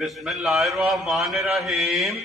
बिस्मिल्लाहिर्रहमानिर्रहीम।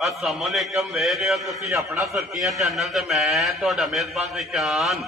अस्सलाम वालेकुम। वे रहे हो तुसी अपना सुर्खियां चैनल ते मैं तुहाडा मेजबान जिशान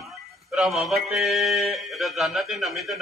भरावां वास्ते रोजाना की नवीं तो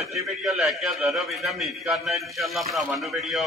अच्छी वीडियो लैके हाजिर हो। उम्मीद करना इंशाअल्लाह भरावां नूं वीडियो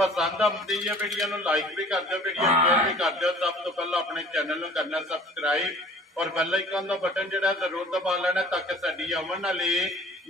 पसंद आती है। वीडियो नूं लाइक भी कर दो, वीडियो शेयर भी कर दो। सब तो पहले अपने चैनल नूं करना सबसक्राइब और बेल आइकन का बटन जिहड़ा जरूर दबा लेना ताकि साडी आउण वाली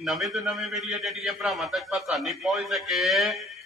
नवीं तो नवीं वीडियो जिहड़ी है भरावां तक आसानी पहुंच सके।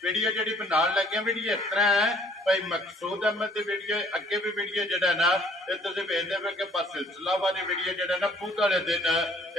वीडियो जी बनाने लगे वीडियो इस तरह है भाई मकसूद अहमद की वीडियो अगे भी वीडियो जो ना ये वेखते पे कि बस सिलसिला वाली वीडियो जो ना पूत वाले दिन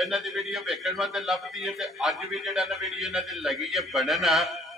इन्हों की वीडियो वेखने वास्ते लभदी है। अज भी जो ना वीडियो इन्हों की लगी है बनन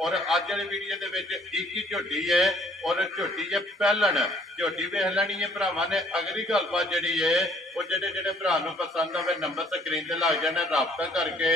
और अज वाली वीडियो के एक ही झोटी है और झोटी है पहलन। झोटी वेख लैनी है भरावां ने। अगली गलबात जी है वो जेडे भरा पसंद आए नंबर स्क्रीन से लग जाना, राबता करके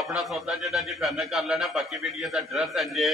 अपना सौदा जो जी फाइनल कर लेना। बाकी वीडियो का एड्रैस इंजे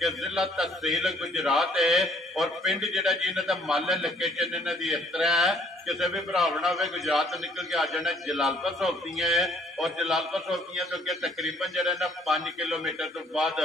कि जिला तहसील गुजरात है और पिंड जो जी इन्हों का मल लोकेशन इन्हों की इस तरह है। किसी भी भरा हो गुजरात निकल के आ जाना जलालपुर सोपतियां है और जलालपुर सोपतियां तो अगे तकरीबन जो ना 5 किलोमीटर तो बाद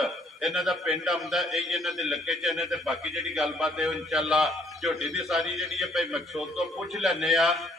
इन्हों का पिंड आता। यही इन्हों की लोकेशन है। बाकी जी गलबात है इंशाअल्लाह झोटी की सारी जी है भाई मकसूद तो पूछ लेने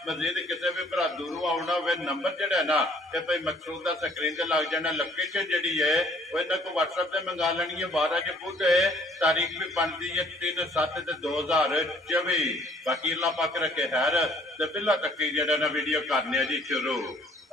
मजीद किसी भी भरा दूरों आना हो नंबर जोड़ा ना कि भाई मकसूद का स्क्रीन से लग जाना। लोकेशन जी है वो इन्हों को व्हाट्सएप से मंगा लेनी है। 12 बुध है, तारीख भी बनती है 3/7/2024। बाकी अल्लाह पाक रखे खैर तो बिल्ला तक जरा ना वीडियो करने जी शुरू।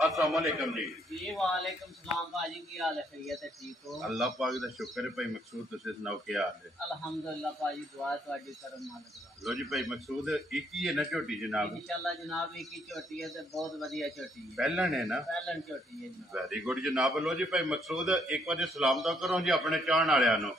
अस्सलाम वालेकुम जी। जी वालेकुम सलाम भाजी, की हाल है? खैरियत है? ठीक हो? अल्लाह पाक दा शुक्र है भाई मकसूद तुसीं सुनाओ क्या हाल है? अल्हम्दुलिल्लाह भाजी, दुआ तुहाडी करम मालिक दा। लो जी भाई मकसूद एक ही है ना झोटी जनाब? इंशाअल्लाह जनाब एक ही झोटी है ते बहुत वधिया झोटी है। पहलन है ना? पहलन झोटी है जनाब। वेरी गुड जनाब। लो जी भाई मकसूद एक बार सलाम तो करो जी अपने चाहण वालियां नूं।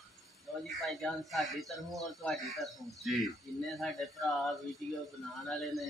लो जी भाई जान साडी तरफों और तुहाडी तरफों जी जिन्ने साडे भरा वीडियो बनाने वाले ने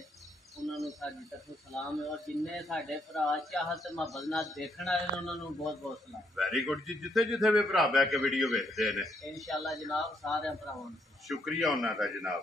उन्होंने साडी तरफों सलाम है और जिन्ने साडे भरा चाहत मोहब्बत नाल देखण वाले ने उन्होंने बहुत बहुत सलाम। वेरी गुड जी। जिथे जिथे भी भरा बैठ के वीडियो देखते हैं इंशाअल्लाह जनाब सारे भरावां नूं शुक्रिया उन्होंने जनाब।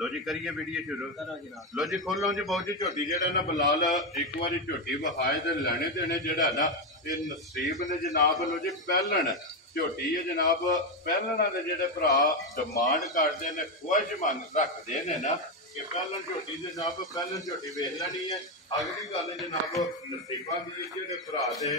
लो जी करिए वीडियो शुरू। करो जनाब। लो जी खोलो जी बहुत जी झोटी जो ना बिलाल एक बार झोटी विखाए तो लेने देने जोड़ा ना ये नसीब ने जनाब। लो जी पहलन झोटी है जनाब। पहलना के जोड़े भरा डिमांड करते हैं ख्वाहिश मंग रखते हैं ना कि पहलन झोटी जनाब पहलन झोटी वेख लैनी है। अगली गल जनाब नसीबा की जो भरा के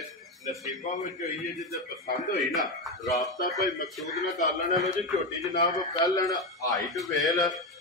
नसीबा में हुई है जिसे पसंद हुई ना राबता भाई मकसूद में कर लेना। लो जी झोटी जनाब पहलन हाइट वेल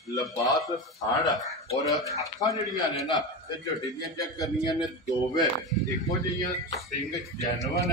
लिबास थाड़ और अखा जड़िया ने ना झोटी दियां चेक करनिया ने दोवे इको जिहियां सिंग जैनवन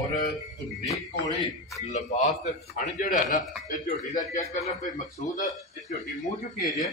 और धुन्नी कोली लिबास थण जड़ा ना झोटी का चेक करना भाई मकसूद झोटी मुंह चुकी है जे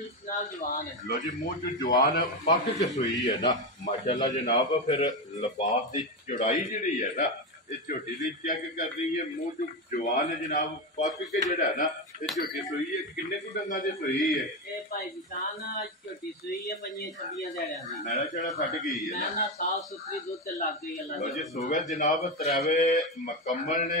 जवान है। लो जी मुंह चु जवान पक के सुई है ना माशाल्लाह जनाब। फिर लिबास की चौड़ाई जी है ना झोटी की चेक कर रही है मुंह चु जवान है जनाब पक के जड़ा है ना झोटी सुई है। किन्ने कु डंगा से सुई है? ए भाई किसान झोटी सुई है 25-26 दिहाड़ियां दी। मैला चढ़ा फट गई है मैं ना साफ सुथरी दूध ते लग गई अल्लाह लो जी सुबह जनाब त्रैवे मुकम्मल ने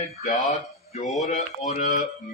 जात जोर और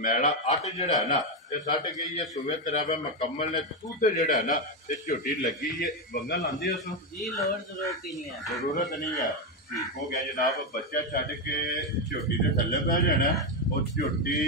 मैला अट जड़ा है ना ये सट गई है। सुबह त्रैवे मुकम्मल ने दूध जड़ा है ना झोटी लगी है। वंगा लांदे हो जी लोड़ जरूरत ही नहीं है। जरूरत नहीं है। ठीक हो गया जनाब। बच्चा छड़ के झोटी के थले पै जाना और झोटी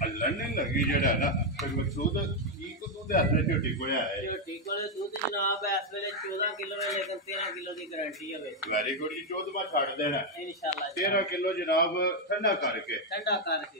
हलन नहीं लगी जड़ा ना फिर मकसूद की को दूध है झोटी को है? झोटी को दूध जनाब इस वेले 14 किलो है लेकिन 13 किलो की गारंटी है। वेरी गुड जी। 14वां छड़ देना इंशाल्लाह। 13 किलो जनाब ठंडा करके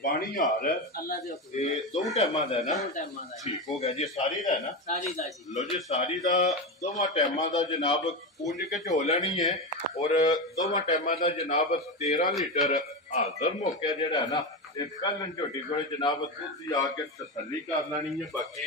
पानी हार अल्लाह दे हुक्म दो टाइमां दा ना? दो टाइमां दा। ठीक हो गया जी। सारी दा ना? सारी दा जी। लो जी सारी दा दोवां टाइमां दा जनाब पूंज के झो लेनी है और दोवां टाइमां दा जनाब 13 लीटर हाजर मौके जेड़ा है ना पहलन झोटी को जनाब तुसी आके तसल्ली कर लेनी है। बाकी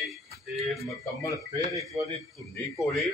मुकम्मल फिर एक बार धुनी कोली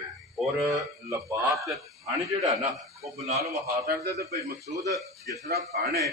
और लिबास थन जेड़ा ना वो बिलाल वहा सकते तो भाई मकसूद जिस तरह खाने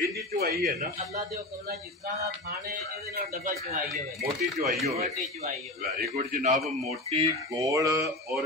इनकी चुवाई है ना अल्लाह दे हुक्म नाल जिस तरह खाने इहदे नाल डबल चुवाई होवे मोटी चुवाई होवे। मोटी चुवाई होवे। वेरी गुड जनाब। मोटी गोल और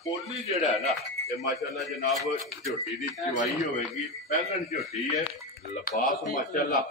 कोली जेड़ा है ना ये माशाल्लाह जनाब झोटी की चुवाई होगी। पहलन झोटी है लिबास माशाल्लाह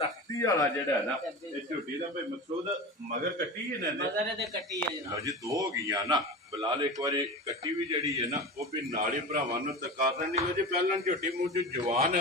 तख्ती वाला जेड़ा है ना झोटी का भाई मकसूद मगर कट्टी है ना मगर ते कट्टी है जनाब। लो जी दो हो गई ना बिलाल एक बार कट्टी भी जड़ी है ना वो भी नाली भरावां नूं तका देनी। लो जी पहलन झोटी मुंह च जवान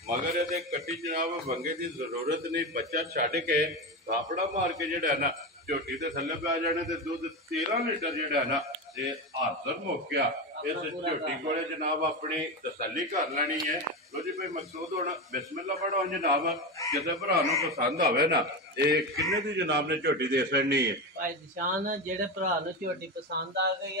ਮਗਰ ਇਹਦੇ ਕੱਟੀ ਜਨਾਬ ਵੰਗੇ ਦੀ ਜ਼ਰੂਰਤ ਨਹੀਂ, ਬੱਚਾ ਛੱਡ ਕੇ ਥਾਪੜਾ ਮਾਰ ਕੇ ਜਿਹੜਾ ਨਾ ਝੋਟੀ ਦੇ ਥੱਲੇ ਪੈ ਜਾਣੇ ਤੇ ਦੁੱਧ 13 ਲੀਟਰ ਜਿਹੜਾ ਨਾ ਇਹ ਹਾਜ਼ਰ ਮੁੱਕਿਆ। ਇਸ ਝੋਟੀ ਕੋਲੇ ਜਨਾਬ ਆਪਣੀ ਤਸੱਲੀ ਕਰ ਲੈਣੀ ਹੈ। ਲੋ ਜੀ ਭਾਈ ਮਕਸੂਦ ਹੁਣ ਬਿਸਮਿਲ੍ਲਾ ਪੜੋ ਜਨਾਬ, ਕਿਸੇ ਭਰਾ ਨੂੰ ਪਸੰਦ ਆਵੇ ਨਾ ਇਹ ਕਿੰਨੇ ਦੀ ਜਨਾਬ ਨੇ ਝੋਟੀ ਦੇ ਛੱਡਣੀ ਹੈ। ਭਾਈ ਨਿਸ਼ਾਨ ਜਿਹੜੇ ਭਰਾ ਨੂੰ ਝੋਟੀ ਪਸੰਦ ਆ ਗਈ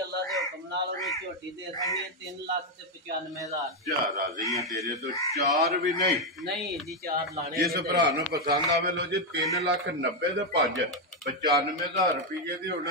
ਅੱਲਾ ਦੇ ਹੁਕਮ ਨਾਲ ਉਹਨੂੰ ਝੋਟੀ ਦੇ ਦੇਣੀ 3,95,000। ਜਾ ਰਾਜ਼ੀ ਆ ਤੇਰੇ ਤੋਂ 4 ਵੀ ਨਹੀਂ ਜੀ 4 ਲਾਣੇ ਜਿਸ ਭਰਾ ਨੂੰ ਪਸੰਦ ਆਵੇ ਲੋ ਜੀ 3,90,000 ਦੇ 95,000 ਰੁਪਏ ਦੀ ਹੁਣ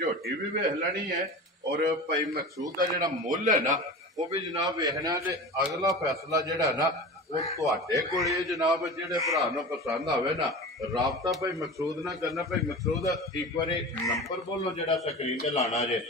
ਝੋਟੀ ਵੀ ਵੇਖ ਲੈਣੀ ਹੈ। ਔਰ ਭਾਈ ਮਕਸੂਦ ਦਾ ਜਿਹੜਾ ਮੁੱਲ ਹੈ ਨਾ ਉਹ ਵੀ ਜਨਾਬ ਵੇਖਣਾ ਤੇ ਅਗਲਾ ਫੈਸਲਾ ਜਿਹੜਾ ਨਾ ਉਹ ਤੁਹਾਡੇ ਕੋਲ ਹੀ ਜਨਾਬ। ਜਿਹੜੇ ਭਰਾ ਨੂੰ ਪਸੰਦ ਆਵੇ ਨਾ ਰਾਬਤਾ ਭਾਈ ਮਕਸੂਦ ਨਾਲ ਕਰਨਾ। ਭਾਈ ਮਕਸੂਦ ਇੱਕ ਵਾਰੀ ਨੰਬਰ ਬੋਲੋ ਜਿਹੜਾ ਸਕਰੀਨ ਤੇ ਲਾਣਾ ਜੇ।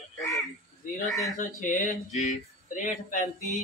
0306 ਜੀ 6335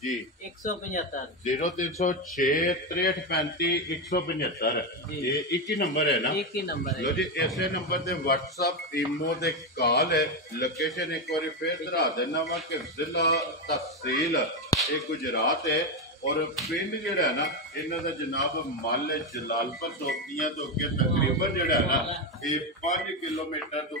ਜੀ 175 0306 6335 175 ਇਹ ਇੱਕ ਹੀ ਨੰਬਰ ਹੈ ਨਾ? ਇੱਕ ਹੀ ਨੰਬਰ ਲੋ ਹੈ ਜੀ ਇਸੇ ਨੰਬਰ ਤੇ WhatsApp ਈਮੋ ਦੇ ਕਾਲ ਹੈ। ਲੋਕੇਸ਼ਨ ਇੱਕ ਵਾਰੀ ਫੇਰ ਦਿਖਾ ਦੇਣਾ ਵਾ ਕਿ ਜ਼ਿਲ੍ਹਾ ਤਹਿਸੀਲ ਇਹ ਗੁਜਰਾਤ ਹੈ ਔਰ ਪਿੰਡ ਜਿਹੜਾ ਹੈ ਨਾ ਇਹਨਾਂ ਦਾ ਜਨਾਬ ਮੱਲ ਜਲਾਲਪੁਰ ਦੋਤੀਆਂ ਤੋਂ ਅੱਗੇ ਤਕਰੀਬਨ ਜਿਹੜਾ ਹੈ ਨਾ ਇਹ 5 ਕਿਲੋਮੀਟਰ ਤੋਂ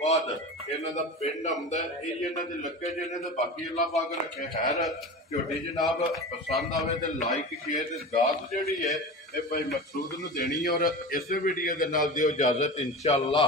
ਬਾਅਦ ਇਹਨਾਂ ਦਾ ਪਿੰਡ ਆਉਂਦਾ। ਇਹ ਇਹਨਾਂ ਦੇ ਲੱਗੇ ਜੇ ਇਹਨਾਂ ਦੇ ਬਾਕੀ ਅੱਲਾਹ ਪਾਕ ਰੱਖੇ ਖੈਰ। ਝੋਟੀ ਜਨਾਬ ਪਸੰਦ ਆਵੇ ਤੇ ਲਾਈਕ ਸ਼ੇਅਰ ਤੇ ਦਾਤ ਜਿਹੜੀ ਹੈ ਇਹ ਭਾਈ ਮਕਸੂਦ ਨੂੰ ਦੇਣੀ। ਔਰ ਇਸੇ ਵੀਡੀਓ ਦੇ ਨਾਲ ਦਿਓ ਇਜਾਜ਼ਤ, ਇੰਸ਼ਾਅੱਲਾ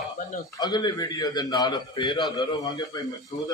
ਅਗਲੇ ਵੀਡੀਓ ਦੇ ਨਾਲ ਫੇਰ ਹਾਜ਼ਰ ਹੋਵਾਂਗੇ। ਭਾਈ ਮਕਸੂਦ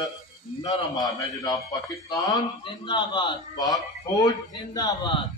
ਨਾਰਾ ਮਾਰਨਾ ਜਨਾਬ। ਪਾਕਿਸਤਾਨ जिंदाबाद, पाक फौज जिंदाबाद।